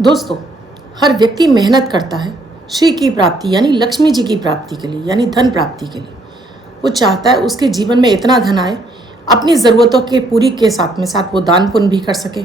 दोस्तों, हर व्यक्ति मेहनत करता है श्री की प्राप्ति यानी लक्ष्मी जी की प्राप्ति के लिए, यानी धन प्राप्ति के लिए। वो चाहता है उसके जीवन में इतना धन आए, अपनी ज़रूरतों के पूरी के साथ वो दान पुण्य भी कर सके।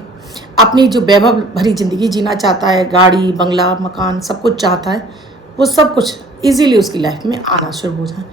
अपनी जो वैभव भरी ज़िंदगी जीना चाहता है, गाड़ी बंगला मकान सब कुछ चाहता है, वो सब कुछ इजीली उसकी लाइफ में आना शुरू हो जाए।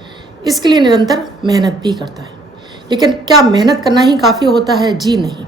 इसके लिए निरंतर मेहनत भी करता है। लेकिन क्या मेहनत करना ही काफ़ी होता है? जी नहीं।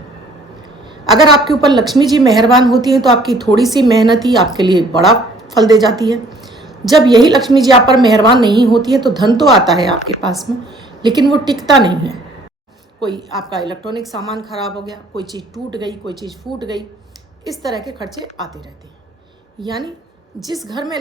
अगर आपके ऊपर लक्ष्मी जी मेहरबान होती हैं तो आपकी थोड़ी सी मेहनत ही आपके लिए बड़ा फल दे जाती है। जब यही लक्ष्मी जी आप पर मेहरबान नहीं होती है तो धन तो आता है आपके पास में, लेकिन वो टिकता नहीं है। कोई आपका इलेक्ट्रॉनिक सामान खराब हो गया, कोई चीज़ टूट गई, कोई चीज़ फूट गई, इस तरह के खर्चे आते रहते हैं। यानी जिस घर में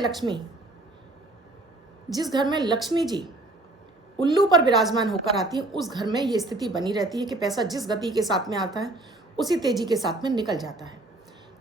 लक्ष्मी जी उल्लू पर विराजमान होकर आती है, उस घर में ये स्थिति बनी रहती है कि पैसा जिस गति के साथ में आता है उसी तेजी के साथ में निकल जाता है।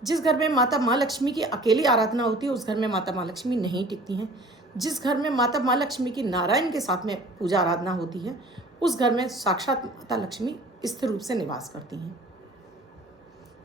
जिस घर में माता माँ लक्ष्मी की अकेली आराधना होती है, उस घर में माता माँ लक्ष्मी नहीं टिकती हैं। जिस घर में माता माँ लक्ष्मी की नारायण के साथ में पूजा आराधना होती है, उस घर में साक्षात माता लक्ष्मी स्थिर रूप से निवास करती हैं।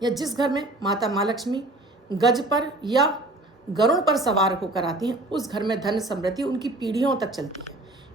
या जिस घर में माता माँ लक्ष्मी गज पर या गरुड़ पर सवार होकर आती हैं, उस घर में धन समृद्धि उनकी पीढ़ियों तक चलती है।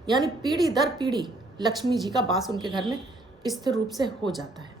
यानी पीढ़ी दर पीढ़ी लक्ष्मी जी का वास उनके घर में स्थिर रूप से हो जाता है।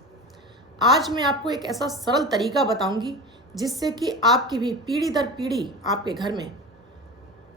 आज मैं आपको एक ऐसा सरल तरीका बताऊंगी जिससे कि आपकी भी पीढ़ी दर पीढ़ी आपके घर में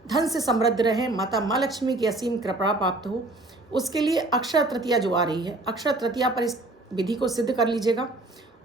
धन से समृद्ध रहे, माता माँ लक्ष्मी की असीम कृपा प्राप्त हो। उसके लिए अक्षय तृतीया जो आ रही है, अक्षय तृतीया पर इस विधि को सिद्ध कर लीजिएगा।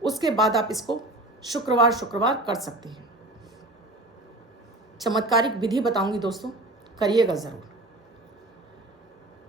उसके बाद आप इसको शुक्रवार कर सकते हैं। चमत्कारिक विधि बताऊंगी दोस्तों, करिएगा ज़रूर।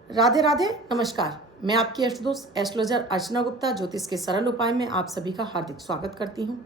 राधे राधे, नमस्कार। मैं आपकी अष्टदोष एस्ट्रोलॉजर अर्चना गुप्ता ज्योतिष के सरल उपाय में आप सभी का हार्दिक स्वागत करती हूँ।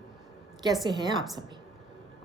कैसे हैं आप सभी?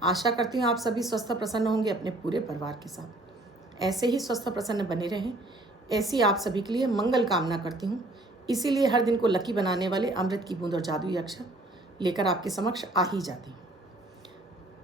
आशा करती हूँ आप सभी स्वस्थ प्रसन्न होंगे अपने पूरे परिवार के साथ। ऐसे ही स्वस्थ प्रसन्न बने रहें, ऐसी आप सभी के लिए मंगल कामना करती हूँ। इसीलिए हर दिन को लकी बनाने वाले अमृत की बूंद और जादुई अक्षर लेकर आपके समक्ष आ ही जाती हूँ।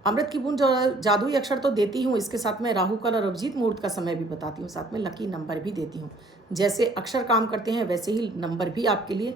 अमृत की बूंद जादुई अक्षर तो देती हूँ, इसके साथ में राहु काल और अभिजीत मुहूर्त का समय भी बताती हूँ, साथ में लकी नंबर भी देती हूँ। जैसे अक्षर काम करते हैं वैसे ही नंबर भी आपके लिए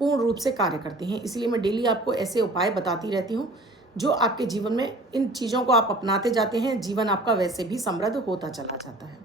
पूर्ण रूप से कार्य करते हैं। इसलिए मैं डेली आपको ऐसे उपाय बताती रहती हूँ जो आपके जीवन में इन चीज़ों को आप अपनाते जाते हैं, जीवन आपका वैसे भी समृद्ध होता चला जाता है।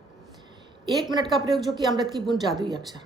1 मिनट का प्रयोग जो कि अमृत की बूंद जादुई अक्षर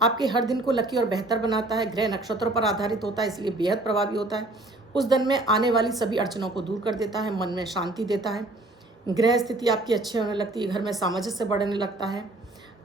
आपके हर दिन को लकी और बेहतर बनाता है। ग्रह नक्षत्रों पर आधारित होता है, इसलिए बेहद प्रभावी होता है। उस दिन में आने वाली सभी अड़चनों को दूर कर देता है, मन में शांति देता है, ग्रह स्थिति आपकी अच्छी होने लगती है, घर में सामंजस्य बढ़ने लगता है,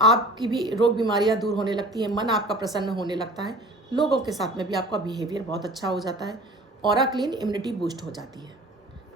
आपकी भी रोग बीमारियां दूर होने लगती हैं, मन आपका प्रसन्न होने लगता है, लोगों के साथ में भी आपका बिहेवियर बहुत अच्छा हो जाता है, ऑरा क्लीन, इम्यूनिटी बूस्ट हो जाती है।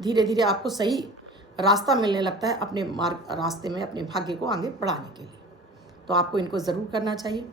धीरे धीरे आपको सही रास्ता मिलने लगता है अपने रास्ते में अपने भाग्य को आगे बढ़ाने के लिए। तो आपको इनको ज़रूर करना चाहिए।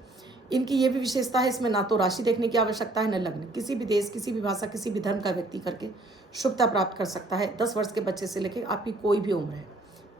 इनकी ये भी विशेषता है, इसमें ना तो राशि देखने की आवश्यकता है, न लग्न। किसी भी देश, किसी भी भाषा, किसी भी धर्म का व्यक्ति करके शुभता प्राप्त कर सकता है। 10 वर्ष के बच्चे से लेकर आपकी कोई भी उम्र है,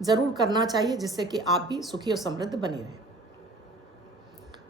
ज़रूर करना चाहिए, जिससे कि आप भी सुखी और समृद्ध बने रहें।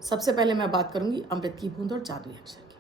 सबसे पहले मैं बात करूंगी अमृत की बूंद और जादुई अक्षर की।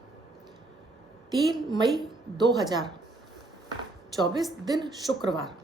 3 मई 2024 दिन शुक्रवार।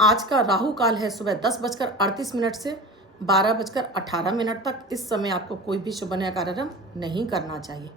आज का राहु काल है सुबह 10:38 से 12:18 तक। इस समय आपको कोई भी शुभ कार्यक्रम नहीं करना चाहिए।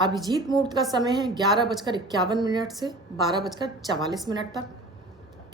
अभिजीत मुहूर्त का समय है 11:51 से 12:44 तक।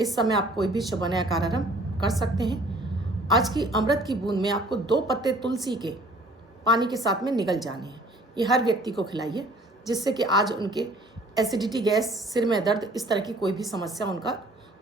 इस समय आप कोई भी शुभ कार्यक्रम कर सकते हैं। आज की अमृत की बूंद में आपको 2 पत्ते तुलसी के पानी के साथ में निगल जाने हैं। ये हर व्यक्ति को खिलाइए, जिससे कि आज उनके एसिडिटी, गैस, सिर में दर्द, इस तरह की कोई भी समस्या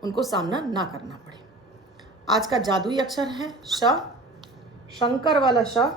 उनको सामना ना करना पड़े। आज का जादुई अक्षर है श, शंकर वाला श।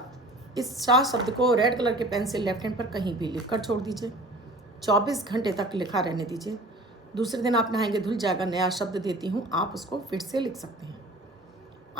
इस श शब्द को रेड कलर के पेन से लेफ्ट हैंड पर कहीं भी लिखकर छोड़ दीजिए। 24 घंटे तक लिखा रहने दीजिए। दूसरे दिन आप नहाएंगे धुल जाएगा। नया शब्द देती हूँ, आप उसको फिर से लिख सकते हैं।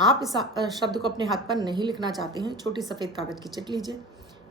आप इस शब्द को अपने हाथ पर नहीं लिखना चाहते हैं, छोटी सफ़ेद कागज़ की चिट लीजिए,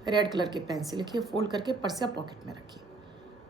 रेड कलर के पेन से लिखिए, फोल्ड करके पर्स या पॉकेट में रखिए।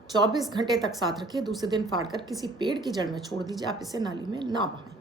24 घंटे तक साथ रखिए। दूसरे दिन फाड़कर किसी पेड़ की जड़ में छोड़ दीजिए। आप इसे नाली में ना बहाएं।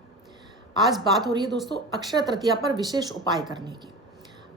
आज बात हो रही है दोस्तों अक्षय तृतीया पर विशेष उपाय करने की।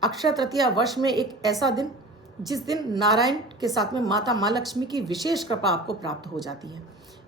अक्षय तृतीया वर्ष में एक ऐसा दिन जिस दिन नारायण के साथ में माता माँ लक्ष्मी की विशेष कृपा आपको प्राप्त हो जाती है।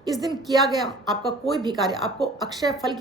इस दिन किया गया आपका कोई भी कार्य आपको अक्षय फल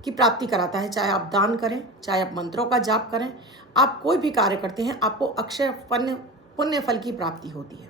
की प्राप्ति कराता है। चाहे आप दान करें, चाहे आप मंत्रों का जाप करें, आप कोई भी कार्य करते हैं, आपको अक्षय पुण्य फल की प्राप्ति होती है।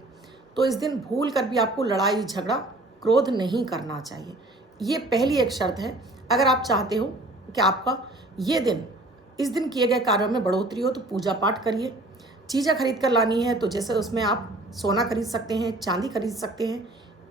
तो इस दिन भूल कर भी आपको लड़ाई झगड़ा क्रोध नहीं करना चाहिए। ये पहली एक शर्त है। अगर आप चाहते हो कि आपका ये दिन, इस दिन किए गए कार्यों में बढ़ोतरी हो, तो पूजा पाठ करिए। चीज़ें खरीद कर लानी है तो जैसे उसमें आप सोना खरीद सकते हैं, चांदी खरीद सकते हैं,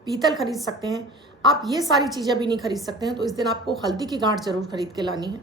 पीतल खरीद सकते हैं। आप ये सारी चीज़ें भी नहीं खरीद सकते हैं तो इस दिन आपको हल्दी की गांठ जरूर खरीद के लानी है।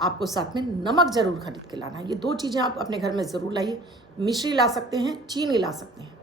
आपको साथ में नमक ज़रूर खरीद के लाना है। ये 2 चीज़ें आप अपने घर में ज़रूर लाइए। मिश्री ला सकते हैं, चीनी ला सकते हैं।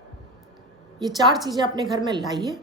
ये 4 चीज़ें अपने घर में लाइए।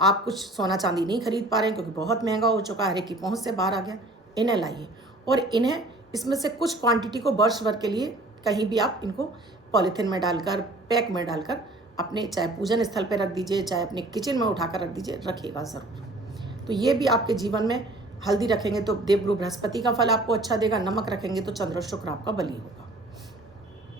आप कुछ सोना चांदी नहीं खरीद पा रहे हैं क्योंकि बहुत महंगा हो चुका है, हर एक की पहुँच से बाहर आ गया, इन्हें लाइए। और इन्हें, इसमें से कुछ क्वांटिटी को वर्ष भर के लिए कहीं भी आप इनको पॉलीथिन में डालकर, पैक में डालकर अपने चाहे पूजन स्थल पर रख दीजिए, चाहे अपने किचन में उठाकर रख दीजिए, रखिएगा ज़रूर। तो ये भी आपके जीवन में, हल्दी रखेंगे तो देवगुरु बृहस्पति का फल आपको अच्छा देगा, नमक रखेंगे तो चंद्र और शुक्र आपका बली होगा।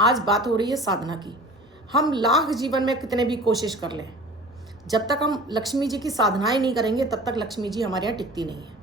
आज बात हो रही है साधना की। हम लाख जीवन में कितने भी कोशिश कर लें, जब तक हम लक्ष्मी जी की साधनाएं नहीं करेंगे तब तक लक्ष्मी जी हमारे यहाँ टिकती नहीं है।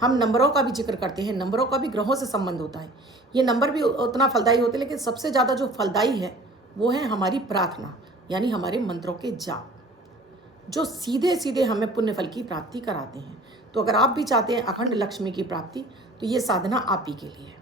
हम नंबरों का भी जिक्र करते हैं, नंबरों का भी ग्रहों से संबंध होता है। ये नंबर भी उतना फलदायी होते हैं, लेकिन सबसे ज़्यादा जो फलदायी है वो है हमारी प्रार्थना, यानी हमारे मंत्रों के जाप, जो सीधे सीधे हमें पुण्य फल की प्राप्ति कराते हैं। तो अगर आप भी चाहते हैं अखंड लक्ष्मी की प्राप्ति, तो ये साधना आप ही के लिए है।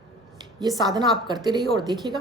ये साधना आप करते रहिए और देखिएगा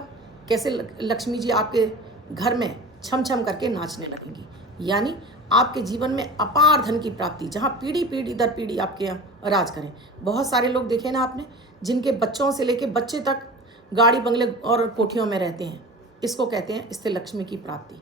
कैसे लक्ष्मी जी आपके घर में छम छम करके नाचने लगेंगी। यानी आपके जीवन में अपार धन की प्राप्ति, जहाँ पीढ़ी पीढ़ी दर पीढ़ी आपके यहाँ राज करें। बहुत सारे लोग देखे ना आपने, जिनके बच्चों से लेके बच्चे तक गाड़ी बंगले और कोठियों में रहते हैं। इसको कहते हैं स्थिर लक्ष्मी की प्राप्ति।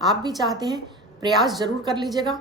आप भी चाहते हैं, प्रयास जरूर कर लीजिएगा।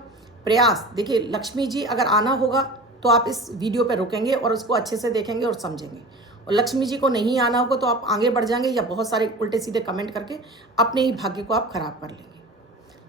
प्रयास देखिए, लक्ष्मी जी अगर आना होगा तो आप इस वीडियो पर रुकेंगे और उसको अच्छे से देखेंगे और समझेंगे। और लक्ष्मी जी को नहीं आना होगा तो आप आगे बढ़ जाएंगे या बहुत सारे उल्टे सीधे कमेंट करके अपने ही भाग्य को आप खराब कर लेंगे।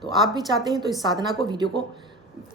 तो आप भी चाहते हैं तो इस साधना को, वीडियो को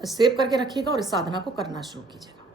सेव करके रखिएगा और इस साधना को करना शुरू कीजिएगा।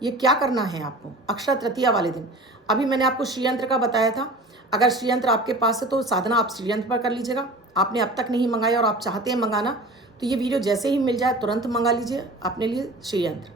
ये क्या करना है आपको, अक्षय तृतीया वाले दिन। अभी मैंने आपको श्रीयंत्र का बताया था। अगर श्रीयंत्र आपके पास है तो साधना आप श्रीयंत्र पर कर लीजिएगा। आपने अब तक नहीं मंगाया और आप चाहते हैं मंगाना, तो ये वीडियो जैसे ही मिल जाए तुरंत मंगा लीजिए अपने लिए श्रीयंत्र।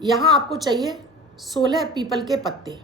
यहाँ आपको चाहिए 16 पीपल के पत्ते,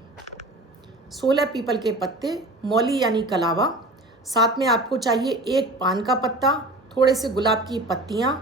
16 पीपल के पत्ते, मौली यानी कलावा। साथ में आपको चाहिए 1 पान का पत्ता, थोड़े से गुलाब की पत्तियाँ,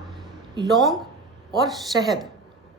लौंग और शहद,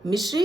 मिश्री।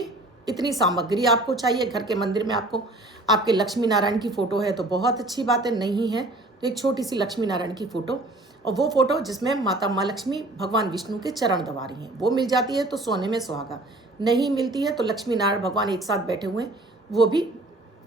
इतनी सामग्री आपको चाहिए। घर के मंदिर में आपको आपके लक्ष्मी नारायण की फ़ोटो है तो बहुत अच्छी बात है, नहीं है तो एक छोटी सी लक्ष्मी नारायण की फ़ोटो, और वो फ़ोटो जिसमें माता माँ लक्ष्मी भगवान विष्णु के चरण दबा रही हैं, वो मिल जाती है तो सोने में सुहागा। नहीं मिलती है तो लक्ष्मी नारायण भगवान एक साथ बैठे हुए हैं, वो भी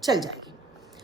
चल जाएगी।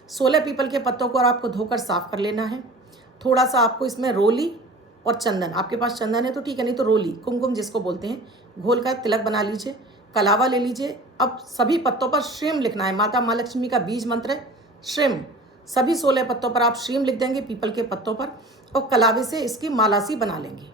16 पीपल के पत्तों को आपको धोकर साफ कर लेना है। थोड़ा सा आपको इसमें रोली और चंदन, आपके पास चंदन है तो ठीक है, नहीं तो रोली, कुमकुम जिसको बोलते हैं, घोल कर तिलक बना लीजिए। कलावा ले लीजिए। अब सभी पत्तों पर श्रीम लिखना है। माता माँ लक्ष्मी का बीज मंत्र है श्रीम। सभी 16 पत्तों पर आप श्रीम लिख देंगे, पीपल के पत्तों पर, और कलावे से इसकी मालासी बना लेंगे।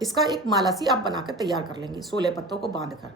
इसका एक मालासी आप बनाकर तैयार कर लेंगे 16 पत्तों को बांध कर।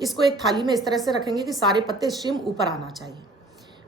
इसको एक थाली में इस तरह से रखेंगे कि सारे पत्ते श्रीम ऊपर आना चाहिए।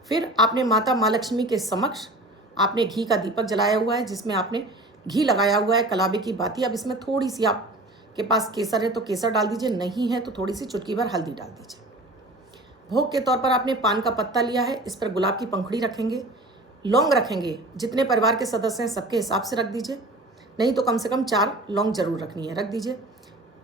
फिर आपने माता माँ लक्ष्मी के समक्ष आपने घी का दीपक जलाया हुआ है, जिसमें आपने घी लगाया हुआ है, कलावे की बाती। अब इसमें थोड़ी सी, आपके पास केसर है तो केसर डाल दीजिए, नहीं है तो थोड़ी सी चुटकी भर हल्दी डाल दीजिए। भोग के तौर पर आपने पान का पत्ता लिया है, इस पर गुलाब की पंखुड़ी रखेंगे, लौंग रखेंगे। जितने परिवार के सदस्य हैं सबके हिसाब से रख दीजिए, नहीं तो कम से कम 4 लौंग जरूर रखनी है, रख दीजिए।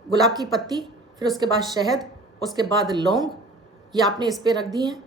गुलाब की पत्ती, फिर उसके बाद शहद, उसके बाद लौंग, ये आपने इस पर रख दी हैं।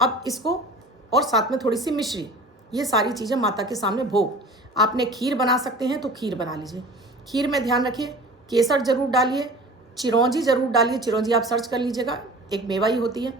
अब इसको, और साथ में थोड़ी सी मिश्री, ये सारी चीज़ें माता के सामने भोग। आपने खीर बना सकते हैं तो खीर बना लीजिए। खीर में ध्यान रखिए केसर जरूर डालिए, चिरौंजी जरूर डालिए। चिरौंजी आप सर्च कर लीजिएगा, एक मेवा ही होती है।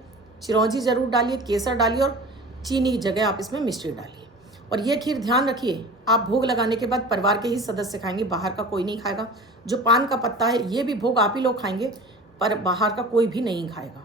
चिरौंजी जरूर डालिए, केसर डालिए, और चीनी की जगह आप इसमें मिश्री डालिए। और ये खीर ध्यान रखिए, आप भोग लगाने के बाद परिवार के ही सदस्य खाएंगे, बाहर का कोई नहीं खाएगा। जो पान का पत्ता है ये भी भोग आप ही लोग खाएंगे, पर बाहर का कोई भी नहीं खाएगा।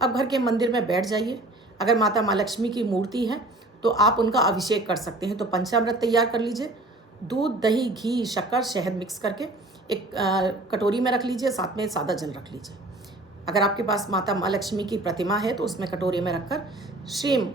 अब घर के मंदिर में बैठ जाइए। अगर माता माँ लक्ष्मी की मूर्ति है तो आप उनका अभिषेक कर सकते हैं। तो पंचामृत तैयार कर लीजिए, दूध, दही, घी, शक्कर, शहद मिक्स करके एक कटोरी में रख लीजिए, साथ में सादा जल रख लीजिए। अगर आपके पास माता माँ लक्ष्मी की प्रतिमा है तो उसमें कटोरी में रखकर श्रीम,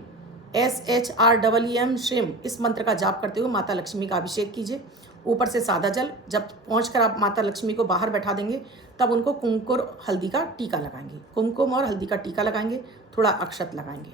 SHREEM, श्रीम, इस मंत्र का जाप करते हुए माता लक्ष्मी का अभिषेक कीजिए। ऊपर से सादा जल। जब पहुंचकर आप माता लक्ष्मी को बाहर बैठा देंगे तब उनको कुमकुम हल्दी का टीका लगाएंगे, कुमकुम और हल्दी का टीका लगाएंगे, थोड़ा अक्षत लगाएंगे।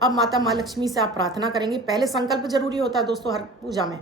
अब माता माँ लक्ष्मी से आप प्रार्थना करेंगे। पहले संकल्प जरूरी होता है दोस्तों हर पूजा में।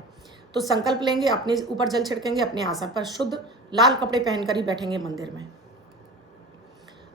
तो संकल्प लेंगे, अपने ऊपर जल छिड़केंगे, अपने आसन पर शुद्ध लाल कपड़े पहनकर ही बैठेंगे मंदिर में।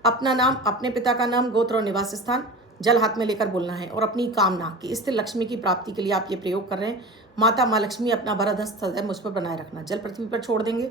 अपना नाम, अपने पिता का नाम, गोत्र और निवास स्थान जल हाथ में लेकर बोलना है और अपनी कामना कि स्थिर लक्ष्मी की प्राप्ति के लिए आप ये प्रयोग कर रहे हैं। माता माँ लक्ष्मी अपना वरद हस्त सदैव मुझ पर बनाए रखना। जल पृथ्वी पर छोड़ देंगे।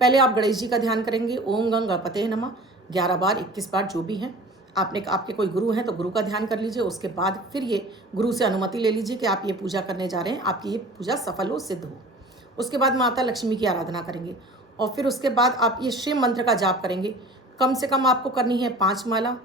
पहले आप गणेश जी का ध्यान करेंगे, ओम गंग गणपते नमः 11 बार, 21 बार, जो भी है। आपके कोई गुरु हैं तो गुरु का ध्यान कर लीजिए। उसके बाद फिर ये गुरु से अनुमति ले लीजिए कि आप ये पूजा करने जा रहे हैं, आपकी ये पूजा सफल हो, सिद्ध हो। उसके बाद माता लक्ष्मी की आराधना करेंगे और फिर उसके बाद आप ये शिव मंत्र का जाप करेंगे। कम से कम आपको करनी है 5 माला,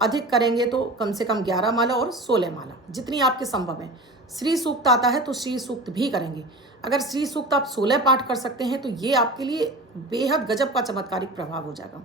अधिक करेंगे तो कम से कम 11 माला और 16 माला, जितनी आपके संभव है। श्री सूक्त आता है तो श्री सूक्त भी करेंगे। अगर श्री सूक्त आप 16 पाठ कर सकते हैं तो ये आपके लिए बेहद गजब का चमत्कारिक प्रभाव हो जाएगा।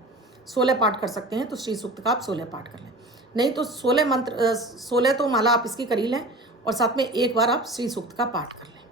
16 पाठ कर सकते हैं तो श्री सूक्त का आप 16 पाठ कर लें, नहीं तो 16 तो माला आप इसकी कर ही लें और साथ में एक बार आप श्री सूक्त का पाठ कर लें।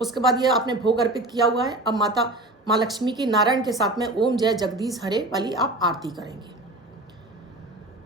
उसके बाद ये आपने भोग अर्पित किया हुआ है। अब माता माँ लक्ष्मी की नारायण के साथ में ओम जय जगदीश हरे वाली आप आरती करेंगे।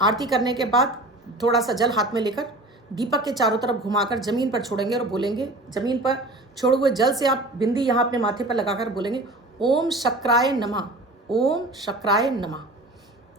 आरती करने के बाद थोड़ा सा जल हाथ में लेकर दीपक के चारों तरफ घुमाकर जमीन पर छोड़ेंगे और बोलेंगे, जमीन पर छोड़े हुए जल से आप बिंदी यहाँ अपने माथे पर लगाकर बोलेंगे ओम शक्राय नमः, ओम शक्राय नमः।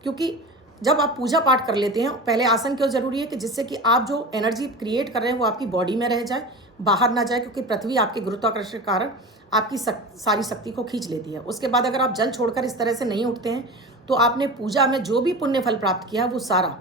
क्योंकि जब आप पूजा पाठ कर लेते हैं, पहले आसन क्यों जरूरी है कि जिससे कि आप जो एनर्जी क्रिएट कर रहे हैं वो आपकी बॉडी में रह जाए, बाहर ना जाए, क्योंकि पृथ्वी आपके गुरुत्वाकर्षण के कारण आपकी सारी शक्ति को खींच लेती है। उसके बाद अगर आप जल छोड़कर इस तरह से नहीं उठते हैं तो आपने पूजा में जो भी पुण्य फल प्राप्त किया है वो सारा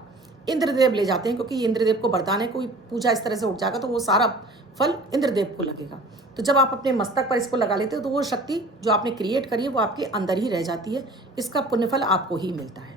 इंद्रदेव ले जाते हैं, क्योंकि इंद्रदेव को वरदान है, कोई पूजा इस तरह से उठ जाएगा तो वो सारा फल इंद्रदेव को लगेगा। तो जब आप अपने मस्तक पर इसको लगा लेते हो तो वो शक्ति जो आपने क्रिएट करी है वो आपके अंदर ही रह जाती है, इसका पुण्यफल आपको ही मिलता है।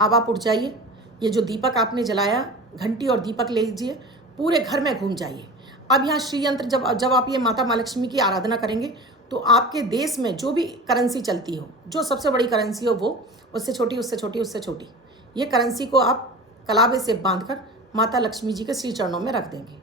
अब आप उठ जाइए, ये जो दीपक आपने जलाया, घंटी और दीपक ले लीजिए, पूरे घर में घूम जाइए। अब यहाँ श्री यंत्र जब आप ये माता माँ लक्ष्मी की आराधना करेंगे तो आपके देश में जो भी करेंसी चलती हो, जो सबसे बड़ी करेंसी हो वो, उससे छोटी, उससे छोटी, उससे छोटी, ये करेंसी को आप कलावे से बांधकर माता लक्ष्मी जी के श्री चरणों में रख देंगे।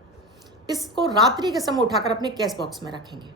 इसको रात्रि के समय उठाकर अपने कैश बॉक्स में रखेंगे।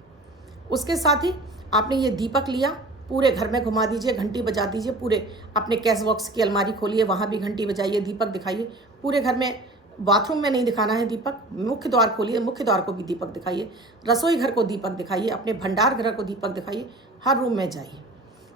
उसके साथ ही आपने ये दीपक लिया, पूरे घर में घुमा दीजिए, घंटी बजा दीजिए, पूरे अपने कैश बॉक्स की अलमारी खोलिए, वहाँ भी घंटी बजाइए, दीपक दिखाइए पूरे घर में। बाथरूम में नहीं दिखाना है दीपक, मुख्य द्वार खोलिए, मुख्य द्वार को भी दीपक दिखाइए, रसोई घर को दीपक दिखाइए, अपने भंडार घर को दीपक दिखाइए, हर रूम में जाइए।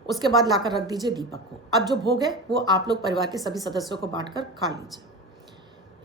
उसके बाद लाकर रख दीजिए दीपक को। अब जो भोग है वो आप लोग परिवार के सभी सदस्यों को बांटकर खा लीजिए।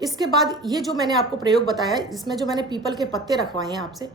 इसके बाद ये जो मैंने आपको प्रयोग बताया है, इसमें जो मैंने पीपल के पत्ते रखवाए हैं आपसे,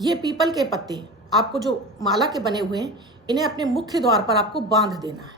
ये पीपल के पत्ते आपको जो माला के बने हुए हैं, इन्हें अपने मुख्य द्वार पर आपको बांध देना है।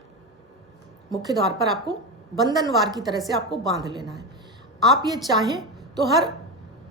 मुख्य द्वार पर आपको बंधनवार की तरह से आपको बांध लेना है। आप ये चाहें तो हर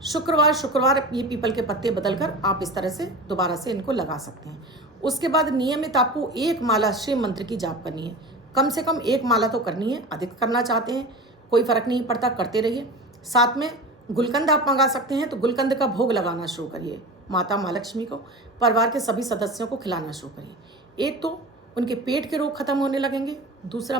शुक्रवार ये पीपल के पत्ते बदलकर आप इस तरह से दोबारा से इनको लगा सकते हैं। उसके बाद नियमित आपको 1 माला शिव मंत्र की जाप करनी है। कम से कम 1 माला तो करनी है, अधिक करना चाहते हैं कोई फ़र्क नहीं पड़ता, करते रहिए। साथ में गुलकंद आप मंगा सकते हैं तो गुलकंद का भोग लगाना शुरू करिए। माता माँ लक्ष्मी को, परिवार के सभी सदस्यों को खिलाना शुरू करिए। एक तो उनके पेट के रोग खत्म होने लगेंगे, दूसरा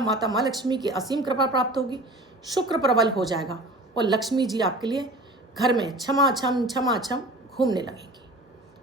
माता माँ लक्ष्मी की असीम कृपा प्राप्त होगी, शुक्र प्रबल हो जाएगा और लक्ष्मी जी आपके लिए घर में छमा छम घूमने लगेंगी।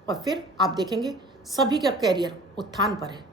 और फिर आप देखेंगे सभी का कैरियर उत्थान पर है,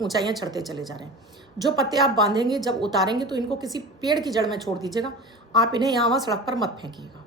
ऊंचाइयां चढ़ते चले जा रहे हैं। जो पत्ते आप बांधेंगे जब उतारेंगे तो इनको किसी पेड़ की जड़ में छोड़ दीजिएगा, आप इन्हें यहाँ वहाँ सड़क पर मत फेंकिएगा।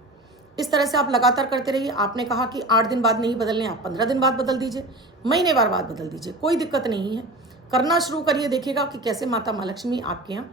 इस तरह से आप लगातार करते रहिए। आपने कहा कि 8 दिन बाद नहीं बदलने, आप 15 दिन बाद बदल दीजिए, महीने भर बाद बदल दीजिए, कोई दिक्कत नहीं है। करना शुरू करिए, देखिएगा कि कैसे माता माँ लक्ष्मी आपके यहाँ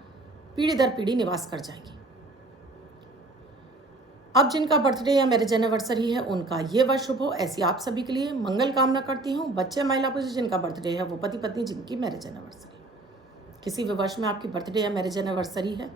पीढ़ी दर पीढ़ी निवास कर जाएगी। अब जिनका बर्थडे या मैरिज एनिवर्सरी है उनका ये वर्ष शुभ हो, ऐसी आप सभी के लिए मंगल कामना करती हूँ। बच्चे महिला पुरुष जिनका बर्थडे है वो पति पत्नी जिनकी मैरिज एनिवर्सरी, किसी भी वर्ष में आपकी बर्थडे या मैरिज एनिवर्सरी है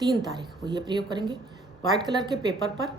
3 तारीख को ये प्रयोग करेंगे। व्हाइट कलर के पेपर पर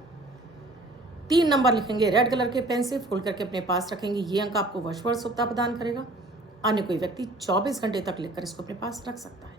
3 नंबर लिखेंगे, रेड कलर के पेन से फोल्ड करके अपने पास रखेंगे। ये अंक आपको वर्ष शुभता प्रदान करेगा। अन्य कोई व्यक्ति 24 घंटे तक लिखकर इसको अपने पास रख सकता है।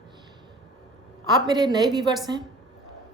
आप मेरे नए व्यूवर्स हैं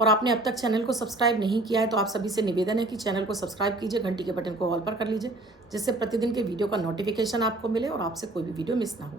और आपने अब तक चैनल को सब्सक्राइब नहीं किया है तो आप सभी से निवेदन है कि चैनल को सब्सक्राइब कीजिए, घंटी के बटन को ऑल पर कर लीजिए, जिससे प्रतिदिन के वीडियो का नोटिफिकेशन आपको मिले और आपसे कोई भी वीडियो मिस ना हो।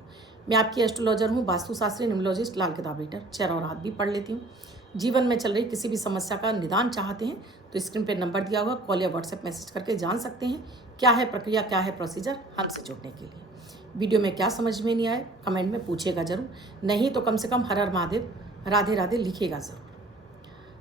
मैं आपकी एस्ट्रोलॉजर हूँ, वास्तुशास्त्री, न्यूमरोलॉजिस्ट, लाल किताब रीडर, चेहरा और हाथ भी पढ़ लेती हूँ। जीवन में चल रही किसी भी समस्या का निदान चाहते हैं तो स्क्रीन पर नंबर दिया हुआ, कॉल या व्हाट्सएप मैसेज करके जान सकते हैं क्या है प्रक्रिया, क्या है प्रोसीजर हमसे जुड़ने के लिए। वीडियो में क्या समझ में नहीं आए कमेंट में पूछिएगा जरूर, नहीं तो कम से कम हर हर महादेव राधे राधे लिखिएगा ज़रूर।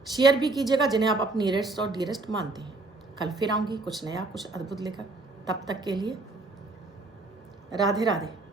शेयर भी कीजिएगा जिन्हें आप अपनी नियरेस्ट और डियरेस्ट मानते हैं। कल फिर आऊँगी कुछ नया, कुछ अद्भुत लेकर। तब तक के लिए राधे राधे।